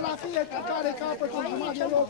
La fiecare capăt în jumătate de loc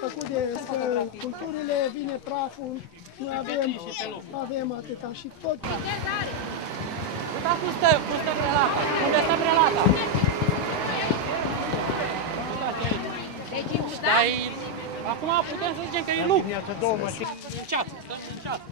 făcut de culturile, vine praful, noi avem atâta și tot. Uitați cum stă brelata, unde stă brelata. Stai, acum putem să zicem că e lup. În ceață, stăm în ceață.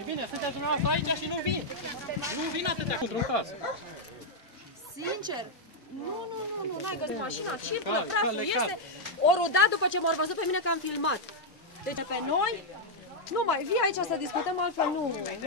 E bine, sunteți dumneavoastră aici și nu vin. Nu vin atâtea într-un casă. Sincer? Nu, n-ai găsit mașina, circulă, praful este. O rodat după ce m-au văzut pe mine că am filmat. Deci pe noi, nu mai, vii aici să discutăm, altfel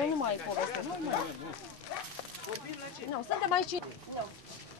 eu nu mai povestesc. Nu, suntem aici. Nu.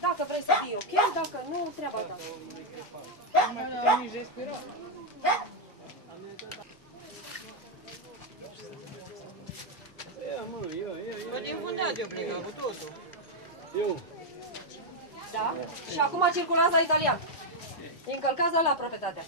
Dacă vrei să fii ok, dacă nu, treaba ta. Nu mai putem nici respira. Mă difundat eu prin cu totul. Da? Și acum circulați la italian. Încălcați la proprietatea.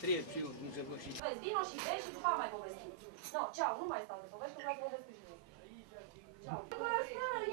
Trebuie și eu, nu se poate și... Vino și vezi și după aia mai povestim. Nu, ceau, nu mai stau de povești, că vreau să povestesc și voi. Ceau.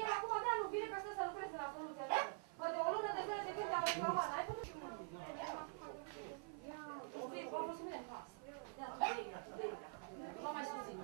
El acum de anul vine ca să lucreze la soluția mea. Mă, de o lună de zile de când te-am reclamat, n-ai putut? Vă mulțumim în casă. Nu mai susțin.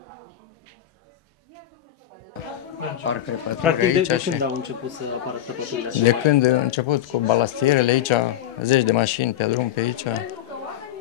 Practic, de când au început să apară tăpăturile așa? De când a început cu balastierele aici, zeci de mașini pe drum pe aici,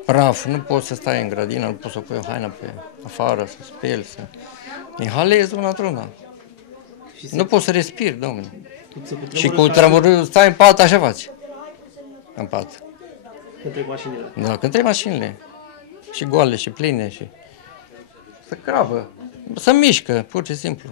praf, nu poți să stai în grădină, nu poți să pui o haină pe afară, să speli, să... Inhalezi una într-una. Nu poți să respiri, domnule. Și cu tremurul stai în pat, așa faci. În pat. Când trec mașinile. Da, când trec mașinile. Și goale, și pline, și... Să crapă, să mișcă, pur și simplu,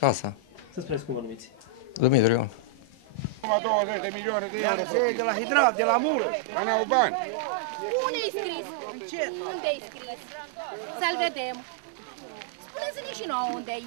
casa. Să spuneți cum vă numiți. Dumitru Ion. 20 de milioane de euro. De la Hidrat, de la Mură, n-au bani. Unde-i scris? Unde-i scris? Să-l vedem. Spuneți-ne și nouă unde-i.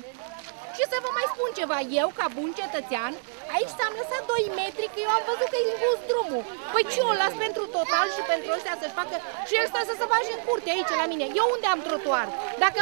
Și să vă mai spun ceva, eu, ca bun cetățean, aici s-am lăsat 2 metri, că eu am văzut că e îngust drumul. Păi ce o las pentru Total și pentru ăstea să-și facă și el stă să se bage în curte aici la mine. Eu unde am trotuar? Dacă...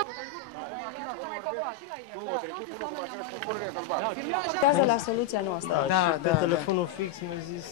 Filmează la soluția noastră. Da, pe telefonul fix mi-a zis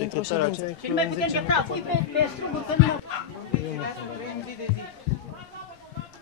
secretara aceea că în 10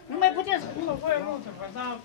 Nu mai puteți spune voie multă, dar...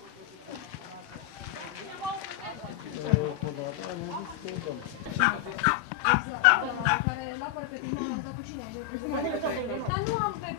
Dar nu am pe...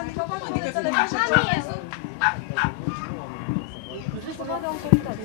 Adică fac să le faci așa mie. Să vadă autoritate.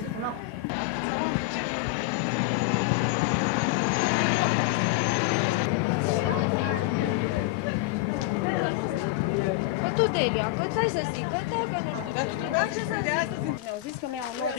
Că tu, Delia, că ți-ai să zic, că dacă nu știu... Dar tu trebuia ce să zic astăzi? Mi-au zis că mi-au luat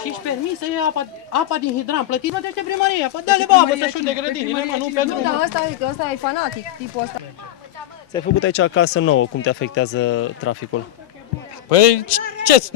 Și își permis să ia apa din hidrant, plătit plătește primăria. Păi dă-le babă să șute grădinile, mă, nu pe drum. Da, ăsta e fanatic, tipul ăsta. Ți-ai făcut aici acasă nouă, cum te afectează traficul? Păi ce,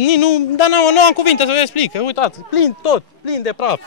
dar nu am cuvinte să vă explic. Uitați, plin de praf.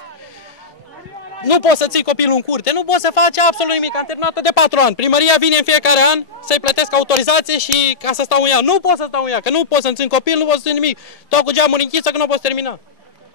Nu poți să ții copilul în curte, nu poți să faci absolut nimic. Am terminat de 4 ani. Primăria vine în fiecare an să-i plătesc autorizație și ca să stau în ea. Nu pot să stau în ea, că nu pot să-mi țin copil, nu pot să țin nimic. Tot cu geamul închisă că nu pot termina.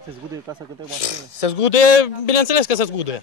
Se zguduie casa când trec mașinile? Se zguduie, bineînțeles că se zguduie.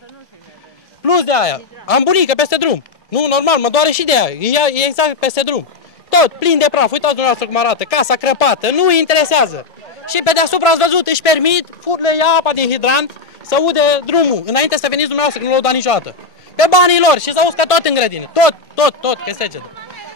Plus de aia, am bunică peste drum. Nu, normal, mă doare și de aia. E exact peste drum. Tot plin de praf, uitați dumneavoastră cum arată, casa crăpată, nu îi interesează. Și pe deasupra ați văzut, își permit, furle ia apa din hidrant, să ude drumul, înainte să veniți dumneavoastră, că nu l-au dat niciodată. Pe banii lor și să uscă tot în grădină, tot, că este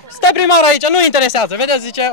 Stă primarul aici, nu interesează, vedeți, zice,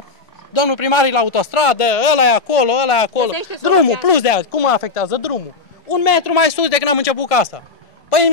domnul primar e la autostradă, ăla e acolo, drumul, plus de aia, cum mă afectează drumul? 1 metru mai sus de când am început casa. Păi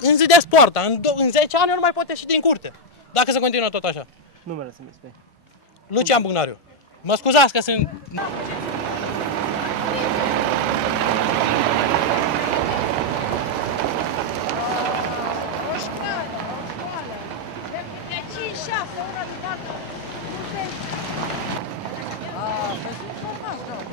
îmi zidesc poarta, în 10 ani eu nu mai pot ieși din curte, dacă se continuă tot așa. Numele să-mi spui. Lucian Bugnariu. Mă scuzați că sunt...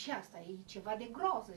Și asta e ceva de groză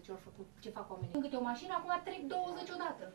ce fac oamenii. Câte o mașină, acum trec 20 odată.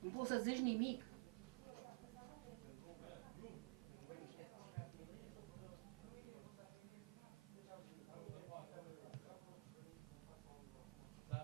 Nu poți să zici nimic.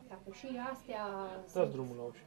Dacă și astea... Dați drumul la ușă.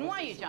Nu aici.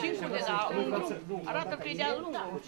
Și cu de la un drum. Arată că e de-a lungul.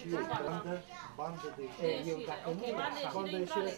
Bandă de ieșire. Bandă de ieșire.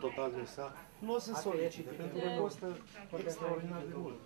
Total de sa. Nu o să solicite, pentru că costă extraordinar de mult.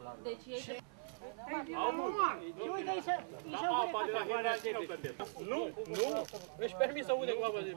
Nu, își permis să ude cu apa de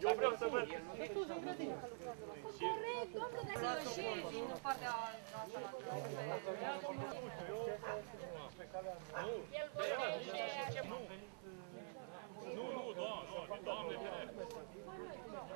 eu vreau să văd.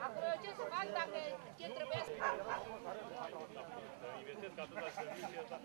Acum ce să fac dacă ce trebuie să fac? Investesc atâta servicii ăsta.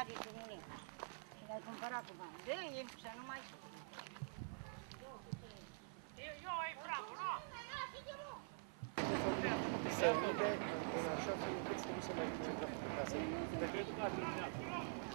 Adică nimic. Și l-ai cumpărat cu bani. De-i să nu mai... Eu ai praful, nu? Să ude în așa fel încât să nu se mai duce praful în casă.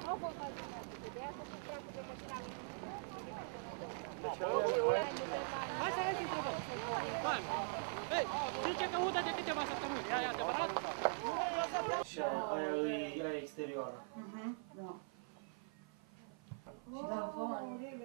Au fost alții de asta cu praful de mașina. Hai să arăți întrebări. Hei, zice că udă de câteva săptămâni. E adevărat? Și aia e exterioară. Da.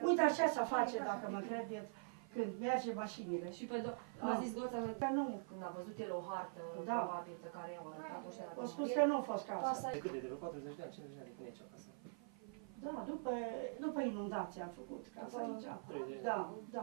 Uite așa se face, dacă mă credeți, când merge mașinile. Și pe a zis Goța că nu. când a văzut el o hartă, Da. probabil, pe care i-au arătat-o și A spus că nu a fost casă. De cât de vreo 40 de ani, 50 de ani de când e aici acasă? Da, după inundație am făcut casa aici. Da, da.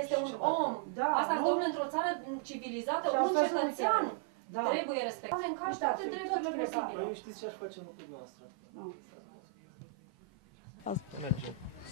Este un om. Da, Asta, nu? domnule, într-o țară civilizată, Și un asta cetățean Da. trebuie respectat. În care Da, toate drepturile posibile. Păi știți ce aș face în locul noastră? Nu.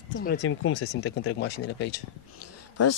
Spuneți-mi cum se simte când trec mașinile pe aici? Păi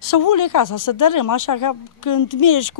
să ule casa, să dărâm, așa ca când mergi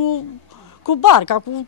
cu barca, cu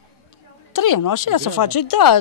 trenul, așa se face, da,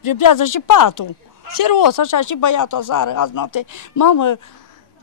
vibrează și patul. Serios, așa, și băiatul aseară, azi noapte, mamă,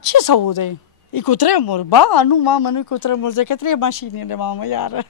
ce să aude? E cu tremur? Ba, nu, mamă, nu e cu tremur, de că trei mașinile, mamă, iară.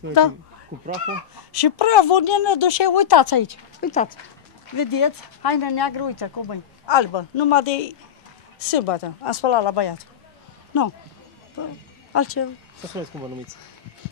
Da. Cu praful? Și praful, nenădușe, uitați aici, uitați, vedeți, haină neagră, uite cum e, albă, numai de sâmbătă, am spălat la băiat. Nu, altceva. Să spuneți cum vă numiți.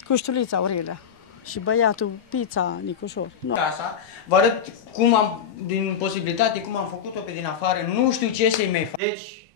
Cuștulița Aurelia și băiatul Pizza Nicușor. Nu. Casa, vă arăt cum am, din posibilitate, cum am făcut-o pe din afară, nu știu ce să-i mai fac. Deci,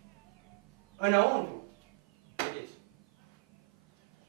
înăuntru, vedeți,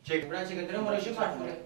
ce brațe că tremură și farfurile.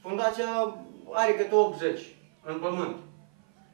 Fundația are câte 80 în pământ.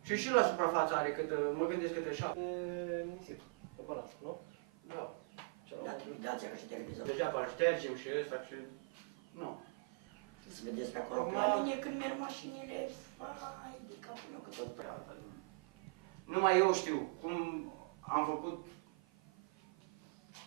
Și la suprafață are câte, mă gândesc câte 7. Nisip, pe pălat, nu? Da. Da, și televizor. Degeaba îl ștergem și ăsta și... Nu. Să vedeți pe acolo, la mine când merg mașinile, ai de capul meu, că tot prea. Numai eu știu cum am făcut,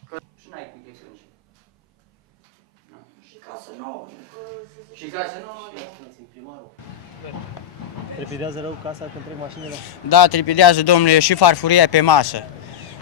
că și n-ai cu de sânge. Și casă nouă. Și casă nouă. Trepidează rău casa când trec mașinile? Da, trepidează, domnule, și farfuria pe masă.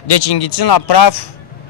Deci înghițând la praf,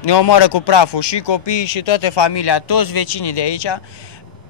ne omoară cu praful și copiii și toată familia, toți vecinii de aici.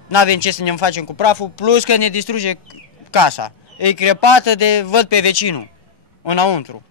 N-avem ce să ne facem cu praful, plus că ne distruge casa. E crepată de văd pe vecinul, înăuntru.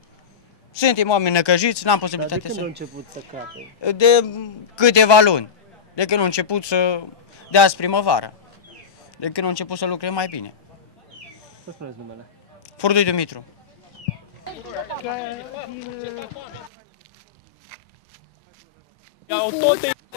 Suntem oameni năcăjiți, n-am posibilitate să... Dar de când a început să cape? De câteva luni. De când a început de azi primăvară. De când a început să lucrăm mai bine. Să spuneți numele. Furdui Dumitru.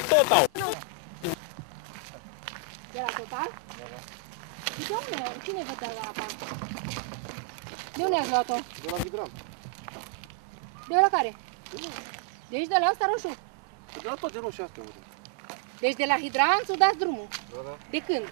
Tot au. De la Total? De unde? Cine vă dă la apa? De unde ați luat-o? De la Hidran. De la care? Deci de la asta roșu? De la toate roșii astea. Deci de la Hidran să dați drumul? Da, da. De când?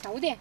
Se aude?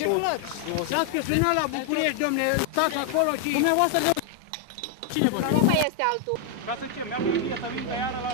Circulați! Stați că sunt la București, domne, stați acolo și... Dumneavoastră de... Cine vă? Nu mai este altul. Ca să ce, mi-am gândit să vin ca iară la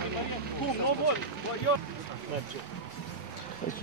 primărie. Cum? Nu pot! Eu...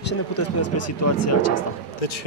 Ce ne puteți spune despre situația aceasta? Deci,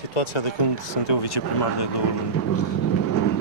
situația de când sunt eu viceprimar de 2 luni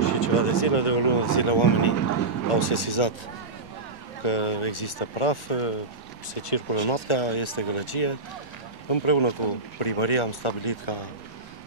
și ceva de zile, de o lună de zile, oamenii au sesizat că există praf, se circulă noaptea, este gălăgie. Împreună cu primăria am stabilit ca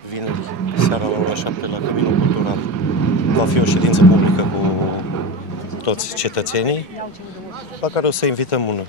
vineri, seara la ora 7 la Căminul Cultural, va fi o ședință publică cu toți cetățenii, la care o să invităm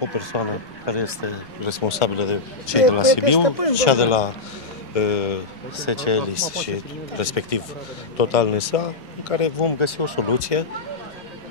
o persoană care este responsabilă de cei de la Sibiu, cea de la SCLIS și respectiv Total NSA, în care vom găsi o soluție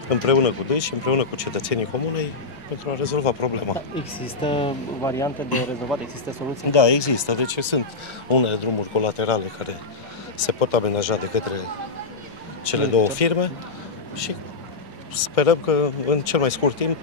împreună cu dâns și împreună cu cetățenii comunei pentru a rezolva problema. Da, există variante de rezolvat? Există soluții? Da, există. Deci sunt unele drumuri colaterale care se pot amenaja de către cele două firme și sperăm că în cel mai scurt timp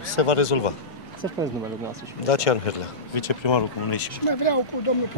se va rezolva. Să spuneți numele dumneavoastră. Dacian Hârlea, viceprimarul Comunei și... Mai vreau cu domnul...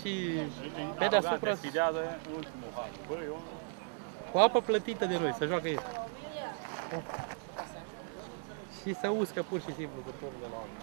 Și pe deasupra cu apă plătită de noi, să joacă el. Și să uscă pur și simplu cuptorul de la apă.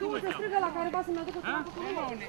Tu se strigă la care va să-mi aducă să mă ducă numai.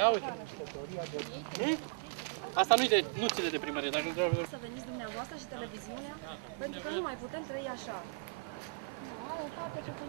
Ia uite. Asta nu ține de primărie, dacă să veniți dumneavoastră și televiziunea, pentru că nu mai putem trăi așa.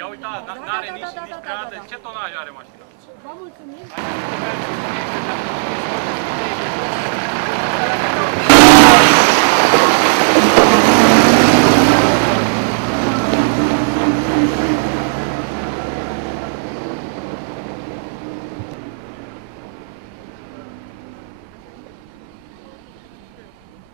Ia uitați, n-are nici stradă. Ce tonaj are mașina? Vă mulțumim!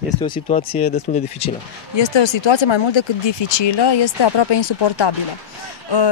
Este o situație destul de dificilă. Este o situație mai mult decât dificilă, este aproape insuportabilă.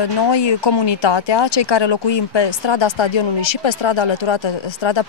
Noi, comunitatea, cei care locuim pe strada stadionului și pe strada alăturată, strada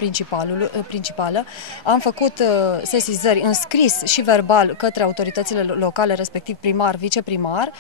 principală, am făcut sesizări în scris și verbal către autoritățile locale, respectiv primar, viceprimar,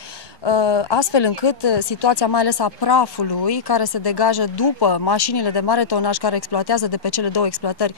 astfel încât situația mai ales a prafului care se degajă după mașinile de mare tonaj care exploatează de pe cele două exploatări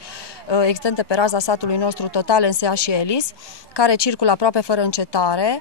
existente pe raza satului nostru, Total NSA și Elis, care circulă aproape fără încetare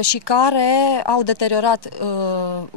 și care au deteriorat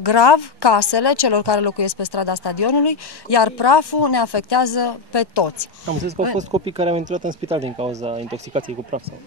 grav casele celor care locuiesc pe strada stadionului, iar praful ne afectează pe toți. Am înțeles că au fost copii care au intrat în spital din cauza intoxicației cu praf sau?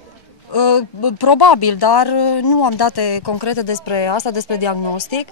Probabil, dar nu am date concrete despre asta, despre diagnostic.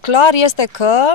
Clar este că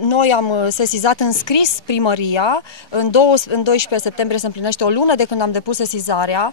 noi am sesizat în scris primăria, în 12 septembrie se împlinește o lună de când am depus sesizarea,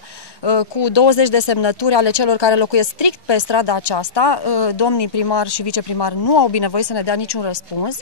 cu 20 de semnături ale celor care locuiesc strict pe strada aceasta. Domnii primar și viceprimar nu au binevoit să ne dea niciun răspuns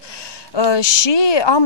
și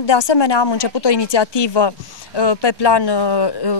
de asemenea am început o inițiativă pe plan,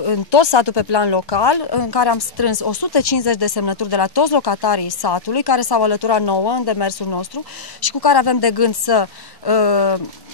în tot satul pe plan local, în care am strâns 150 de semnături de la toți locatarii satului, care s-au alăturat nouă în demersul nostru și cu care avem de gând să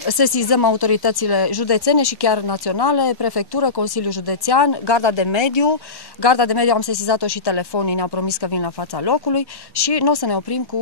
sesizăm autoritățile județene și chiar naționale, prefectură, Consiliul Județean, Garda de Mediu. Garda de Mediu am sesizat-o și telefonii, ne-au promis că vin la fața locului și nu o să ne oprim cu...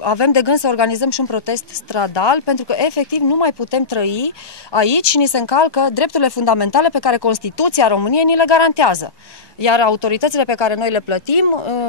avem de gând să organizăm și un protest stradal, pentru că efectiv nu mai putem trăi aici și ni se încalcă drepturile fundamentale pe care Constituția României ni le garantează. Iar autoritățile pe care noi le plătim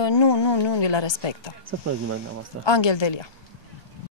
nu ni le respectă. Să spuneți numele dumneavoastră. Angel Delia.